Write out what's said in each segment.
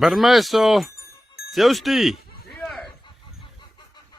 Permesso? Giusti?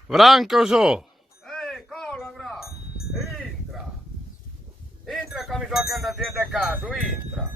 Franco so. Cola, bra! Entra! Entra che mi so che andate a caso, entra!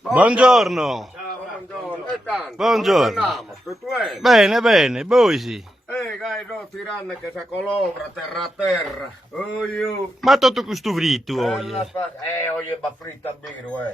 Buongiorno. Ciao, buongiorno. E tanto, Buongiorno. come andiamo? Tu è? Bene, bene, voi sì. Gai, no, tiranne che sa colovra, terra a terra. Oh, io. Ma tutto questo fritto oggi. Oggi va fritta a birro,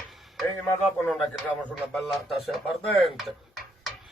ma dopo non è che siamo su una bella tassa ardente.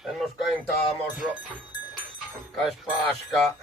E non scalentiamo, che spasca.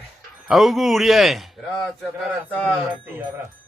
Auguri, Grazie a te tanto.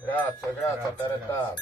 Grazie a te tanto.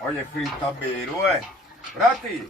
Oggi è fritta a birro, Frati,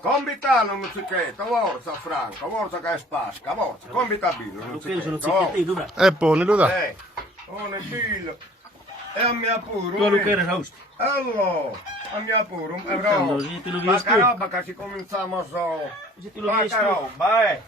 combitano un zucchetto, forza Franco, forza che è spasca, forza, combita birro un zucchetto. E poi lo dà. Non è birro. E a mia pure. Tu lo chiedi giusto? Allora, a mia pure, ma che roba che ci cominciamo a so. Ma che roba,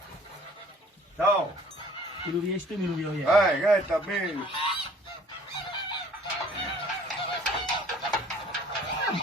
Ciao. Ti lo riesci tu, mi lo voglio io. Che sta bene.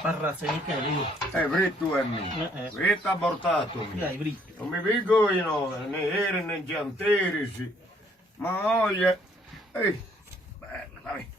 Parrazza di che io. Vritto è mio. Vritto ha portato mio. Dai, Vritto. Non mi vergogno, né eri né gianterici. Ma oggi. Bella, dai.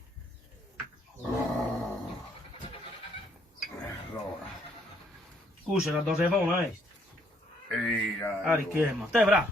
Allora. Scusa, la dose buona è? Dai. Ah, richiama. Te bravo.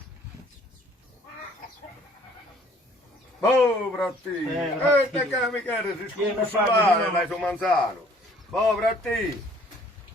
Povrati. Frati. Te che mi chiede si Tieni scusolare fatto, dai su manzano. Povrati.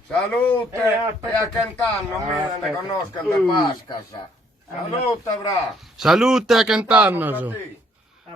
Salute e a Cantanno mi ne conoscono da Pasca, sa. Salute, bravo. Salute a Cantanno. So.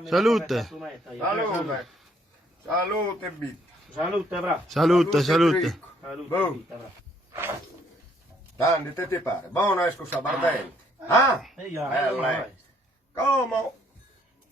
Salute. Salute. Salute, Bit. Salute, bravo. Salute, salute. Ricco. Salute, Vita, bravo. Tanti, te ti pare? Buona esco sabardente. Ah? Bella. Come?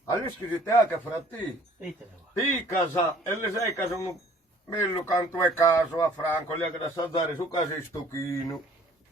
All'esco di te anche frati. Ditene. Ti casa, e le sei casa un bello canto e caso a Franco, lì che da salzare su casa il stocchino.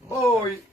Poi,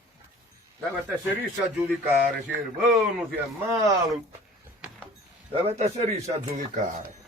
dovete essere a giudicare, se è buono, se è male. Dovete essere a giudicare.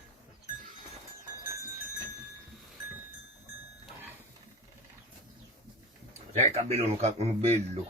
Sei capito un bello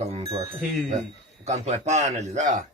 canto e pane, dai.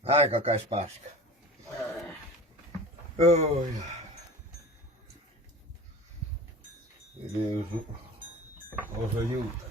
Dai che è spasca. Oh, Dio, cosa aiuta?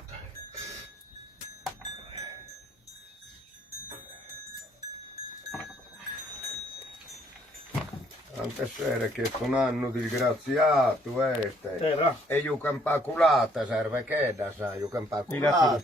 Anche se che un anno disgraziato bravo. e io campaculata serve che da sai, io campaculata.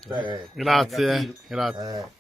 Grazie, grazie.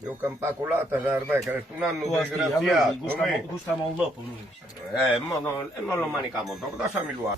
Io campaculata serve che è un anno Tu disgraziato. gustiamo un dopo noi. Ma non lo manicamo dopo, lasciami lo.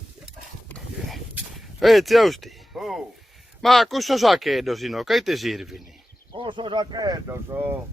Giusti. Oh, Ma cosa sa che no? Che ti servini? cosa sa che so?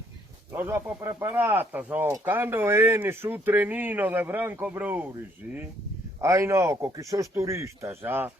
Lo so po' preparato, so. Quando vieni su trenino da Franco Bruri, sì? A Inoco, che sono turista, sa?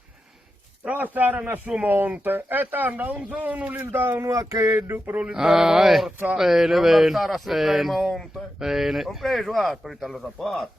Però starono su monte e tanto un giorno gli danno a cheddu per gli dare forza. Bene, per bene, stare su bene, monte. bene. Ho preso altro, te l'ho saputo.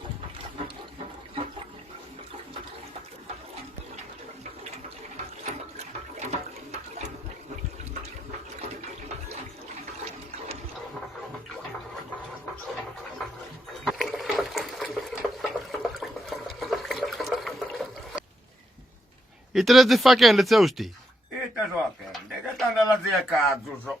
I te ne fa che ne Giusti? Ita so che tanto la zia cazzo so.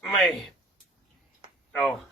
Me. Oh.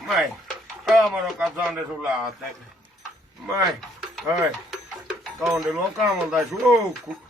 Me. Camano cazzone sul latte. Me. Donde lo camo da su occo.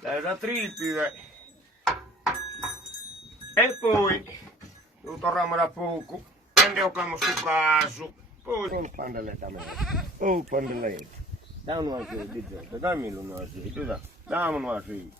Dai da trippi. E poi lo torniamo da poco, andiamo su caso, poi un pandeletta me, un pandeletta, dammi una azeite, dammi una azeite, dammi una azeite,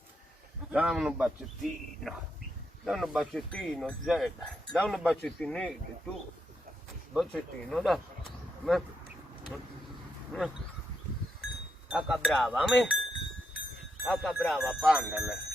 dammi un baccettino, dammi un baccettino, dammi un baccettino, tu, baccettino, dai, H brava, a me, H brava, pandele.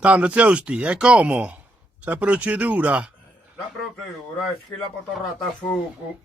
Tanto Giusti, è come? Questa procedura? La procedura è che la potorrata a fuoco,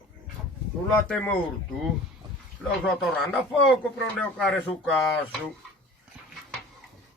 sul latte morto, lo sto tornando a fuoco, prende a care su caso.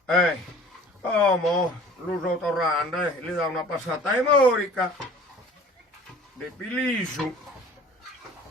Come lo sto tornando, gli dà una passata emorica, di pilisu,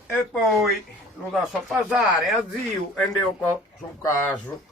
e poi lo da a passare a zio e andiamo qua su caso.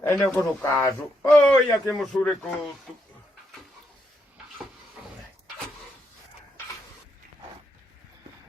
E andiamo qua su caso, poi abbiamo su recotto.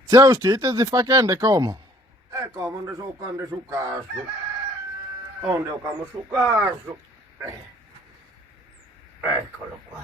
Giusti, te ti fa che come? E come so quando su caso, onde ho su caso, eccolo qua,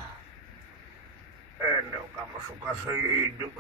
e ne ho su casino,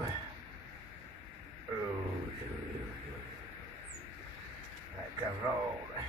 che errore,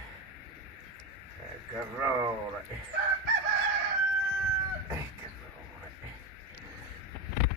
che errore, che errore.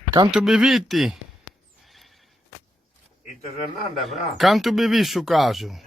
Canto bevitti? Ito Fernanda, bravo. Canto bevi su caso?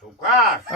Su caso?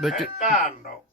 Perché... Tanto.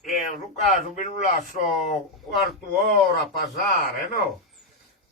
Su caso mi lo lascio quarto ora passare, no?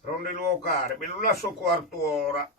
Non di luocare, mi lo lascio quarto ora.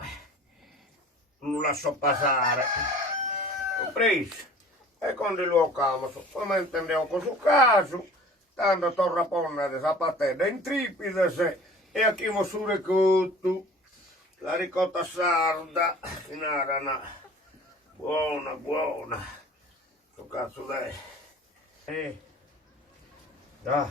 Lo lascio passare. Compreso? E quando lo luocamo, come intendiamo con su caso, tanto torna a ponnere la patena in tripide se, e a chi mo su recotto. La ricotta sarda, in arana, buona, buona, sto cazzo dai,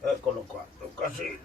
eccolo qua, un casino,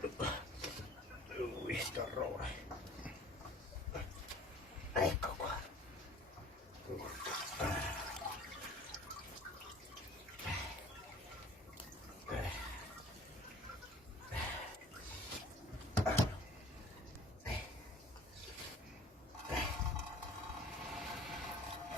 sto errore, ecco qua,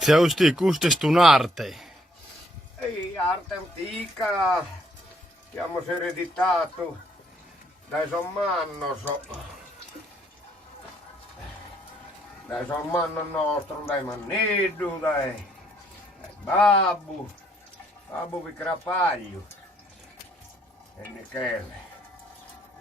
Giusti, questa è un'arte. Arte antica che abbiamo ereditato dai sommanno, dai sommanno nostro, dai mannedu, dai babbo di Crapaglio e Michele.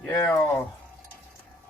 Io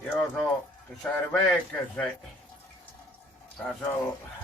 so che serve che sei caso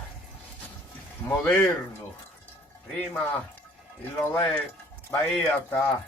moderno, prima il lolè Bahiata,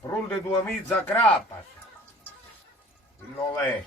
prunde due mizza crapas, il lolè,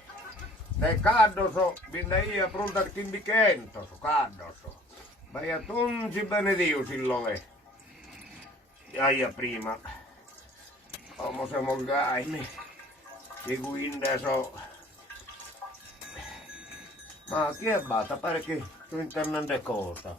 se caddo so, bindaia prunta il chimbichento, so caddo so, Bahiatunci benedius il lolè, iaia prima, come siamo gaini, di guinde so. Ma chi è batta? Pare che sto internando cosa.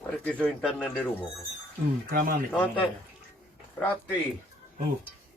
Pare che sto internando rumore. Clamando. No, te... Fratti,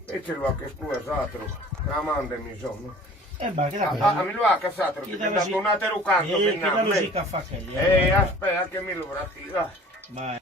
e ce l'ho che scusato, tramandami insomma. Ma che Mi lo ha cassato, che mi ha dato una terucando che da per musica fa che aspetta che mi lo fratti, va. Ma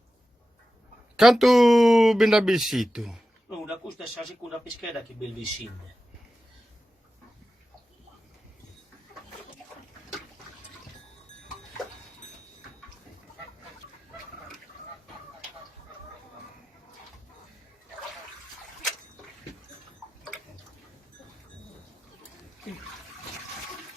Canto ben da bissito? no, da questa sa sicura pischera che bel vicino.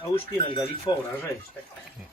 Agostino è lì fuori, resta.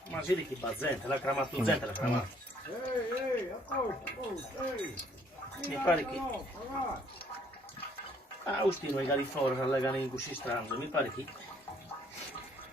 Ma vedi che bazzente, l'ha cramato zente, l'ha cramato. Ehi, apposta, ehi. Mi pare che... Agostino è lì fuori, allegano in così strano, mi pare che...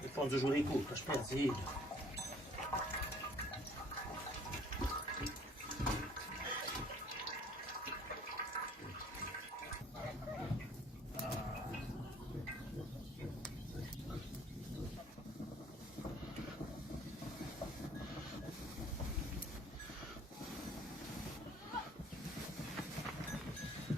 Il fondo giù di cucca, aspetta, sì.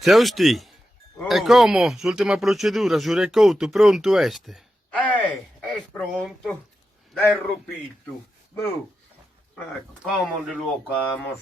Giusti, Oh. e come l'ultima procedura sul recouto pronto este? È pronto. Dai rupito. Boh. Come lo camo,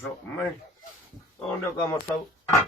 onde camo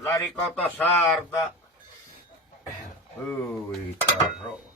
la ricotta sarda. Ui, carro.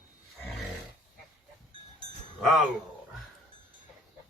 Allora.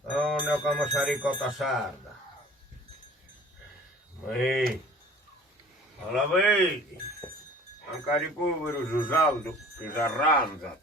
Onde camo la ricotta sarda. La vedi? Anche i poveri su saldo che si arranza.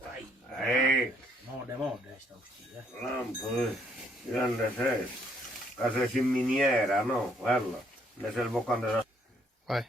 Mode, sta Agostino, Lampo, grande te. Casa in miniera, no? Guarda, ne servo quando... Vai.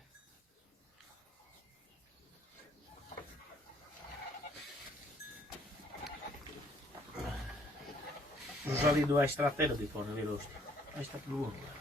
Usavi due estrattere di fuori, veloce. È stato più lungo.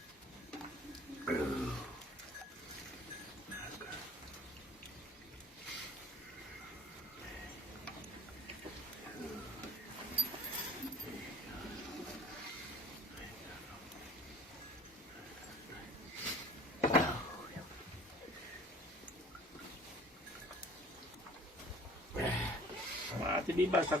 Ma ti basta.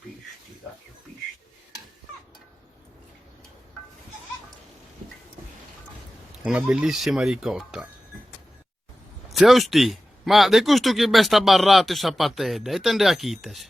Pisti, cacchio, pisti. Una bellissima ricotta. Giusti, ma di questo che besta barrato e sapatedda, e tende a chites?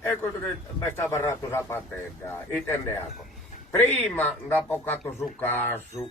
Ecco che mi sta barrato la patetta, intendiamo. Prima ha poccato su caso,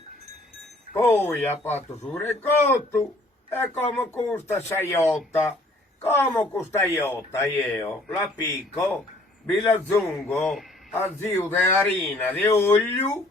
poi ha fatto su recotto, e come costa 6,8. Come costa 6,8 io la picco, vi la zungo a zio di harina di olio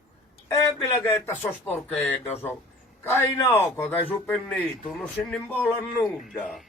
e vi la getta sosporchedo so. Cainoco dai su pennito, non si ne imbola nulla.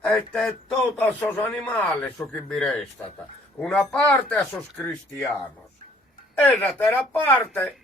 E è tutto a sos animali so che vi resta. Una parte a sos cristianos. E la terza parte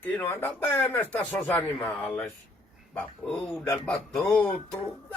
chi non anda bene sta a sos animali. Bapuda, il battuto.